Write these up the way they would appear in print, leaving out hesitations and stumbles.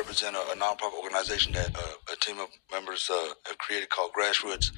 represent a nonprofit organization that a team of members have created called Grassroots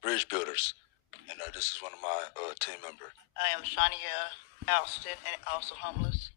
Bridge Builders, and this is one of my team members. I am Shania Alston, and also homeless.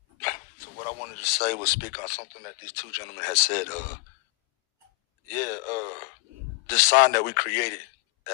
So what I wanted to say was speak on something that these two gentlemen had said. This sign that we created,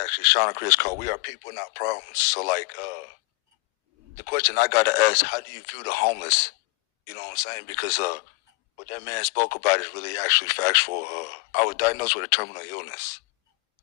actually, Shauna Chris called "We Are People, Not Problems." So, like, the question I gotta ask: how do you view the homeless? You know what I'm saying? Because what that man spoke about is really actually factual. I was diagnosed with a terminal illness.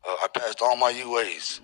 I passed all my UAs.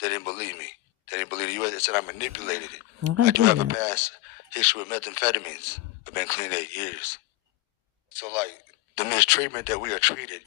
They didn't believe me. They didn't believe the UAs. They said I manipulated it. I do have a past history with methamphetamines. I've been clean 8 years. So, like, the mistreatment that we are treated,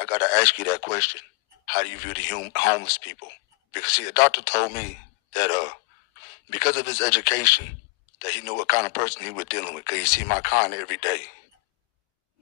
I gotta ask you that question. How do you view the homeless people? Because see, a doctor told me that because of his education, that he knew what kind of person he was dealing with. Cause he see my kind every day.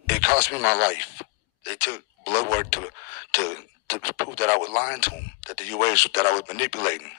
It cost me my life. They took blood work to prove that I was lying to him, that the UAs that I was manipulating.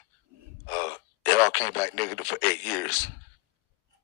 It all came back negative for 8 years.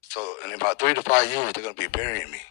So in about 3 to 5 years, they're gonna be burying me.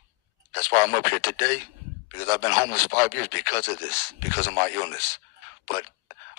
That's why I'm up here today, because I've been homeless 5 years because of this, because of my illness. But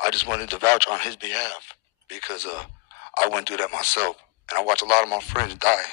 I just wanted to vouch on his behalf because I went through that myself, and I watched a lot of my friends die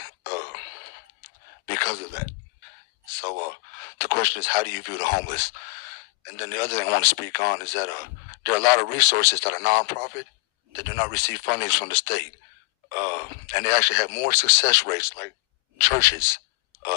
because of that. So the question is, how do you view the homeless? And then the other thing I want to speak on is that there are a lot of resources that are nonprofit that do not receive funding from the state, and they actually have more success rates, like churches,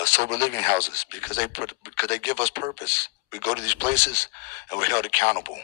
sober living houses, because they give us purpose. We go to these places and we're held accountable.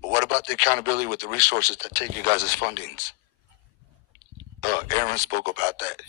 But what about the accountability with the resources that take you guys' fundings? Aaron spoke about that.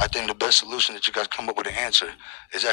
I think the best solution that you guys come up with an answer is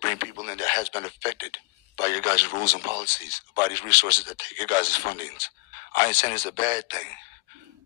bring people in that has been affected by your guys' rules and policies, by these resources that take your guys' fundings. I ain't saying it's a bad thing,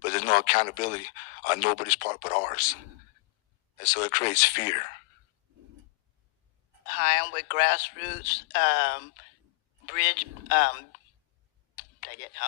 but there's no accountability on nobody's part but ours. And so it creates fear. Hi, I'm with Grassroots Bridge. I'm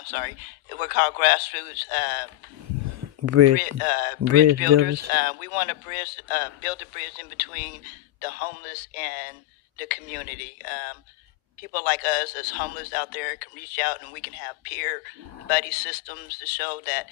sorry. We're called Grassroots Bridge Builders. We want to build a bridge in between the homeless and the community. People like us as homeless out there can reach out, and we can have peer buddy systems to show that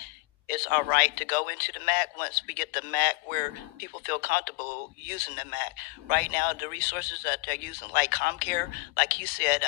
it's all right to go into the MAC once we get the MAC where people feel comfortable using the MAC. Right now, the resources that they're using, like ComCare, like you said,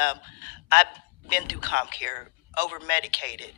I've been through ComCare, over medicated,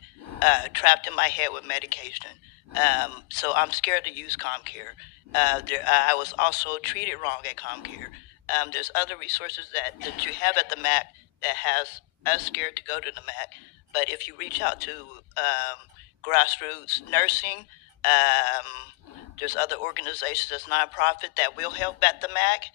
trapped in my head with medication. So I'm scared to use ComCare. I was also treated wrong at ComCare. There's other resources that you have at the MAC that has us scared to go to the MAC. But if you reach out to Grassroots Nursing, there's other organizations that's nonprofit that will help at the MAC,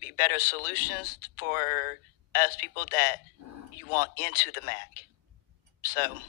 be better solutions for us people that you want into the MAC. So,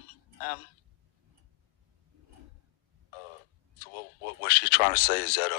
what she's trying to say is that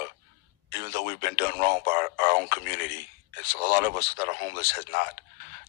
even though we've been done wrong by our own community, and so a lot of us that are homeless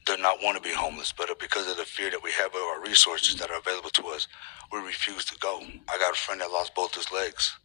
do not want to be homeless, but because of the fear that we have of our resources that are available to us, we refuse to go. I got a friend that lost both his legs,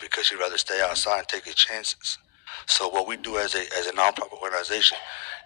because he'd rather stay outside and take his chances. So what we do as a nonprofit organization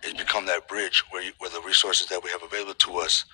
is become that bridge where the resources that we have available to us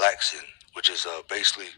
lacks in, which is basically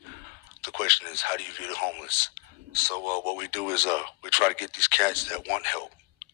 the question is, how do you view the homeless? So what we do is we try to get these cats that want help,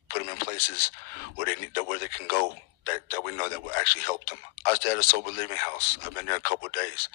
put them in places where they can go that we know that will actually help them. I stay at a sober living house. I've been there a couple of days,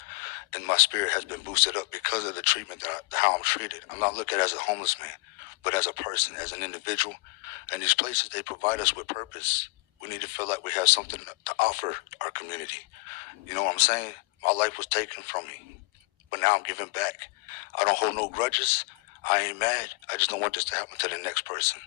and my spirit has been boosted up because of the treatment how I'm treated. I'm not looked at as a homeless man, but as a person, as an individual. And these places, they provide us with purpose. We need to feel like we have something to offer our community. You know what I'm saying? My life was taken from me, but now I'm giving back. I don't hold no grudges. I ain't mad. I just don't want this to happen to the next person.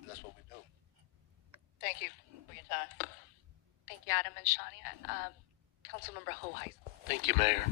And that's what we do. Thank you for your time. Thank you, Adam and Shania. Councilmember Hoheisel. Thank you, Mayor.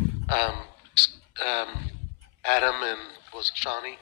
Adam and was it Shania?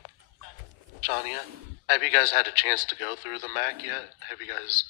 Have you guys had a chance to go through the MAC yet? Have you guys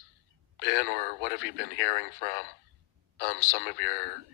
been, or what have you been hearing from some of your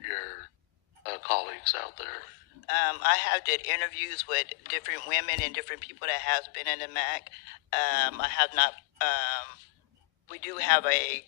colleagues out there? I have did interviews with different women and different people that has been in the MAC. I have not we do have a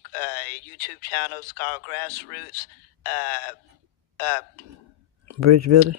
YouTube channel. It's called Grassroots Bridge Builder.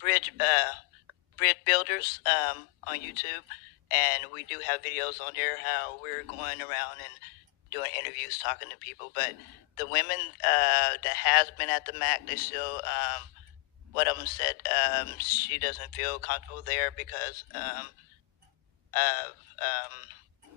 Bridge Builders on YouTube, and we do have videos on there how we're going around and doing interviews, talking to people. But the women that has been at the MAC, they still one of them said she doesn't feel comfortable there because of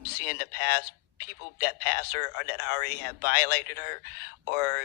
seeing the past people that passed her or that already have violated her, or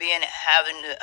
having to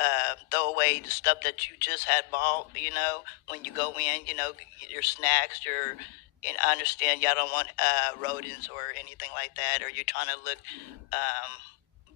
throw away the stuff that you just had bought. When you go in, your snacks, I understand y'all don't want rodents or anything like that, or you're trying to look.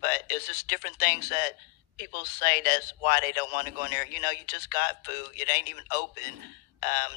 But it's just different things that people say that's why they don't want to go in there. You just got food. It ain't even open.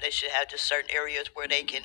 They should have just certain areas where they can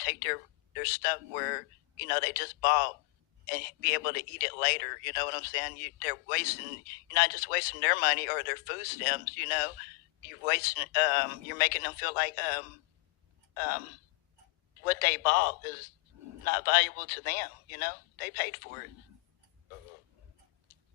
take their stuff where they just bought and be able to eat it later. You know what I'm saying? They're wasting. You're not just wasting their money or their food stamps. You're wasting. You're making them feel like what they bought is not valuable to them. They paid for it.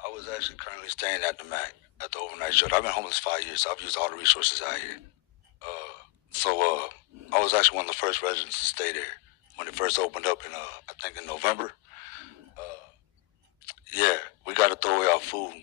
I was actually currently staying at the MAC at the overnight shelter. I've been homeless 5 years, so I've used all the resources out here. I was actually one of the first residents to stay there when it first opened up I think in November. Yeah, we got to throw away our food.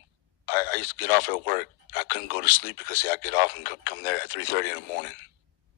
I used to get off at work. I couldn't go to sleep because, I get off and come there at 3:30 in the morning.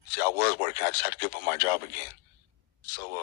See, I was working. I just had to give up my job again. So,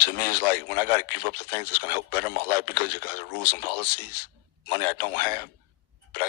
to me, it's like when I got to give up the things that's going to help better my life because you guys are rules and policies, money I don't have, but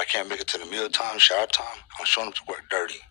I can't make it to the meal time, shower time. I'm showing up to work dirty.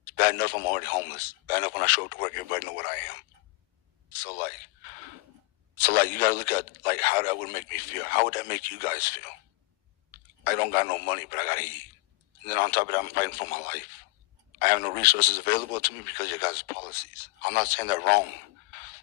It's bad enough I'm already homeless. Bad enough when I show up to work, everybody know what I am. So you gotta look at how that would make me feel. How would that make you guys feel? I don't got no money, but I gotta eat. And then on top of that, I'm fighting for my life. I have no resources available to me because of your guys' policies. I'm not saying they're wrong,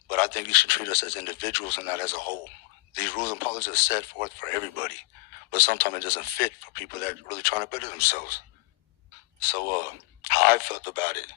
but I think you should treat us as individuals and not as a whole. These rules and policies are set forth for everybody, but sometimes it doesn't fit for people that are really trying to better themselves. So, how I felt about it,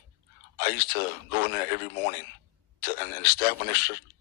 I used to go in there every morning, and the staff, when they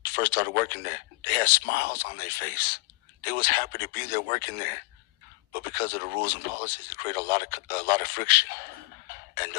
first started working there, they had smiles on their face. They was happy to be there working there, but because of the rules and policies, it created a lot of friction. And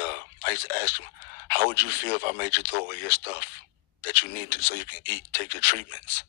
I used to ask them, how would you feel if I made you throw away your stuff that you need so you can eat, take your treatments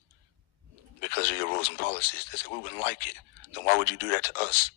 because of your rules and policies? They said, we wouldn't like it. Then why would you do that to us?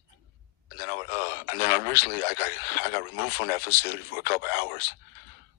And then recently I got removed from that facility for a couple hours.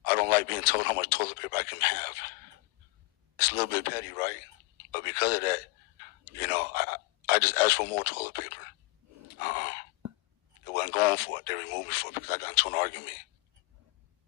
I don't like being told how much toilet paper I can have. It's a little bit petty, right? But because of that, I just asked for more toilet paper. They wasn't going for it. They removed me for it because I got into an argument.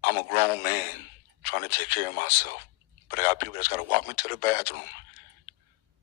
I'm a grown man trying to take care of myself, but I got people that's got to walk me to the bathroom,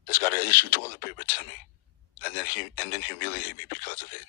that's got to issue toilet paper to me, and then humiliate me because of it.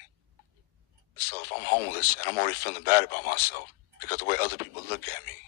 So if I'm homeless and I'm already feeling bad about myself because of the way other people look at me,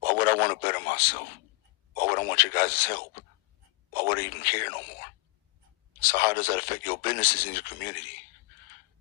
why would I want to better myself? Why would I want your guys' help? Why would I even care no more? So how does that affect your businesses in your community?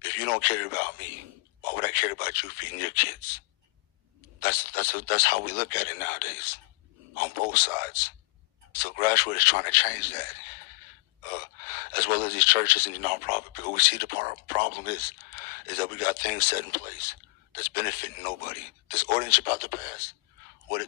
If you don't care about me, why would I care about you feeding your kids? That's how we look at it nowadays, on both sides. So Grassroots is trying to change that, as well as these churches and the nonprofit, because we see the problem is that we got things set in place that's benefiting nobody. This ordinance about to pass,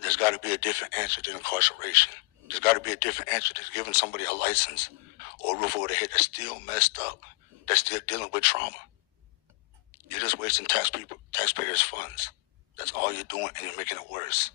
there's got to be a different answer than incarceration. There's got to be a different answer than giving somebody a license or a roof over their head that's still messed up, that's still dealing with trauma. You're just wasting taxpayers' funds. That's all you're doing, and you're making it worse.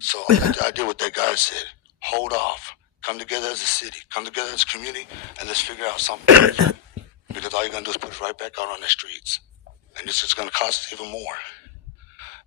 So I did what that guy said. Hold off. Come together as a city. Come together as a community, and let's figure out something different. Because all you're going to do is put us right back out on the streets. And this is going to cost us even more.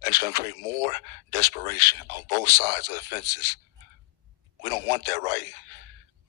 And it's going to create more desperation on both sides of the fences. We don't want that, right?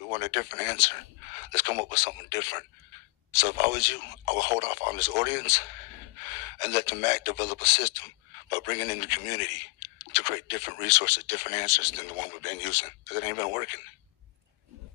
We want a different answer. Let's come up with something different. So if I was you, I would hold off on this ordinance and let the MAC develop a system by bringing in the community to create different resources, different answers than the one we've been using, because it ain't been working.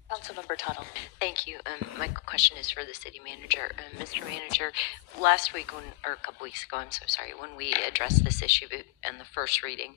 Councilmember Tuttle. Thank you. My question is for the city manager. Mr. Manager, last week, or a couple weeks ago, I'm so sorry, when we addressed this issue in the first reading,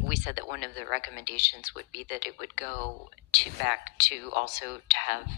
we said that one of the recommendations would be that it would go back to also to have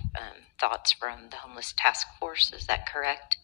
thoughts from the homeless task force. Is that correct?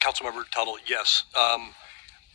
Councilmember Tuttle, yes.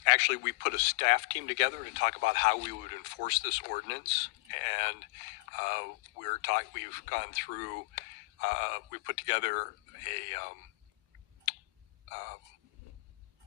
Actually, we put a staff team together to talk about how we would enforce this ordinance, and we've gone through. We put together a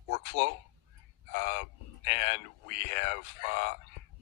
workflow, and we have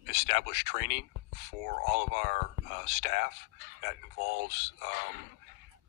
established training for all of our staff that involves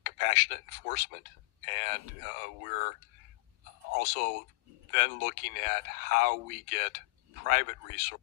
compassionate enforcement, and we're also then looking at how we get private resources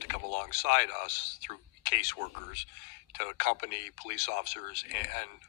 to come alongside us through caseworkers to accompany police officers and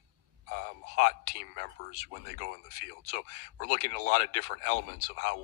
HOT team members when they go in the field. So we're looking at a lot of different elements of how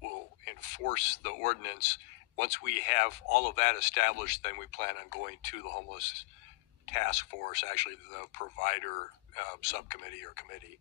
we'll enforce the ordinance. Once we have all of that established, then we plan on going to the homeless task force, actually the provider subcommittee or committee,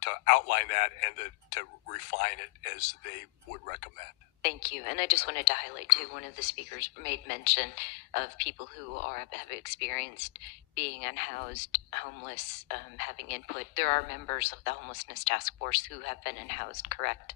to outline that and to refine it as they would recommend. Thank you. And I just wanted to highlight too, one of the speakers made mention of people who have experienced being unhoused, homeless, having input. There are members of the homelessness task force who have been unhoused, correct?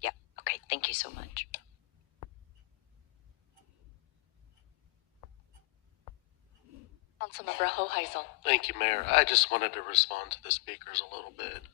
Yeah. Okay. Thank you so much. Councilmember Hoheisel. Thank you, Mayor. I just wanted to respond to the speakers a little bit.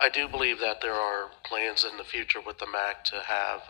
I do believe that there are plans in the future with the MAC to have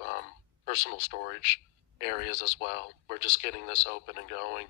personal storage areas as well. We're just getting this open and going.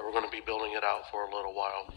We're going to be building it out for a little while.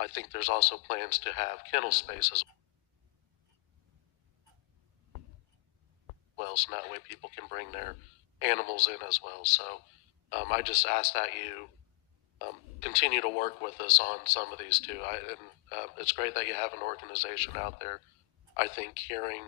I think there's also plans to have kennel spaces well, so that way people can bring their animals in as well. So I just ask that you continue to work with us on some of these too. It's great that you have an organization out there. I think hearing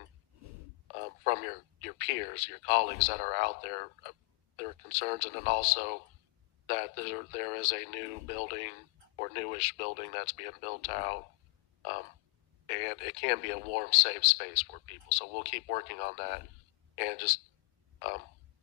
from your peers, your colleagues that are out there, their concerns, and then also that there is a new building or newish building that's being built out, and it can be a warm, safe space for people. So we'll keep working on that, and just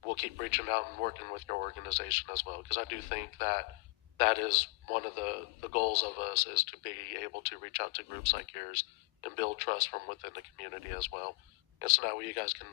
we'll keep reaching out and working with your organization as well, because I do think that is one of the goals of us, is to be able to reach out to groups like yours and build trust from within the community as well. And so that way you guys can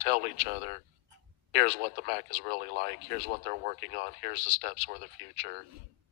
tell each other, here's what the MAC is really like, here's what they're working on, here's the steps for the future.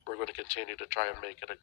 We're going to continue to try and make it a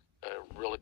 really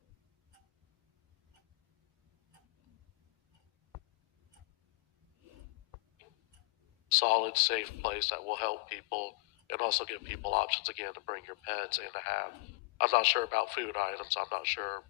solid, safe place that will help people and also give people options again to bring your pets and to have. I'm not sure about food items. I'm not sure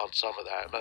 on some of that.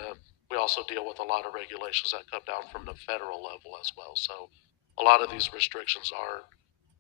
We also deal with a lot of regulations that come down from the federal level as well. So a lot of these restrictions aren't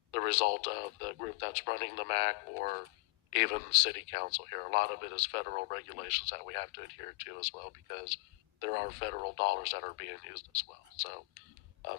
the result of the group that's running the MAC or even city council here. A lot of it is federal regulations that we have to adhere to as well, because there are federal dollars that are being used as well. So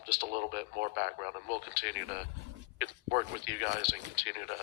just a little bit more background, and we'll continue to work with you guys and continue to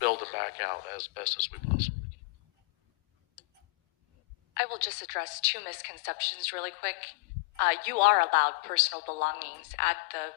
build the MAC out as best as we possibly can. I will just address two misconceptions really quick. You are allowed personal belongings at the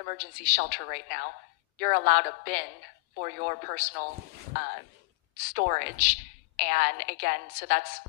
emergency shelter right now. You're allowed a bin for your personal storage. And again, so that's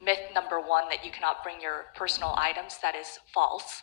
myth number one, that you cannot bring your personal items. That is false.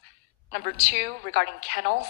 Number two, regarding kennels,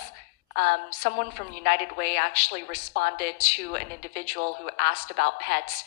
someone from United Way actually responded to an individual who asked about pets,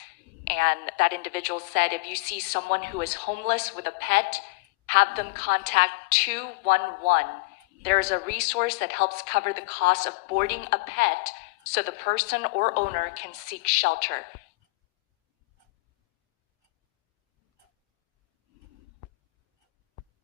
and that individual said, if you see someone who is homeless with a pet, have them contact 211. There is a resource that helps cover the cost of boarding a pet so the person or owner can seek shelter.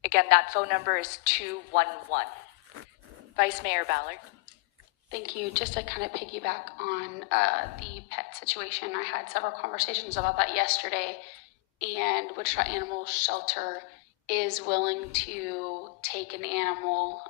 Again, that phone number is 211. Vice Mayor Ballard. Thank you. Just to kind of piggyback on the pet situation, I had several conversations about that yesterday, and Wichita Animal Shelter is willing to take an animal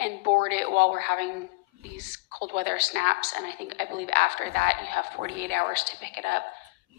and board it while we're having these cold weather snaps, and I believe after that you have 48 hours to pick it up.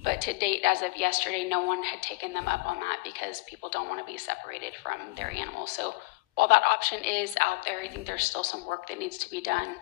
But to date, as of yesterday, no one had taken them up on that because people don't want to be separated from their animals. So while that option is out there, I think there's still some work that needs to be done.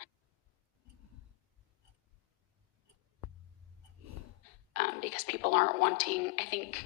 Because people aren't wanting, I think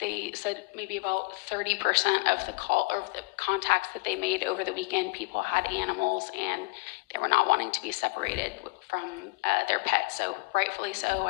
they said maybe about 30% of the contacts that they made over the weekend, people had animals and they were not wanting to be separated from their pets. So rightfully so,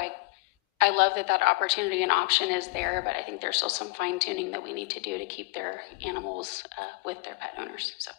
I love that that opportunity and option is there, but I think there's still some fine tuning that we need to do to keep their animals with their pet owners. So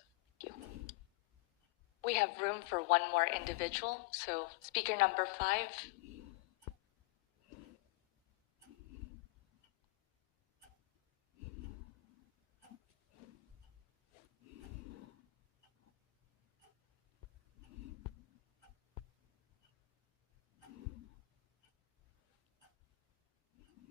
thank you. We have room for one more individual. So speaker number 5.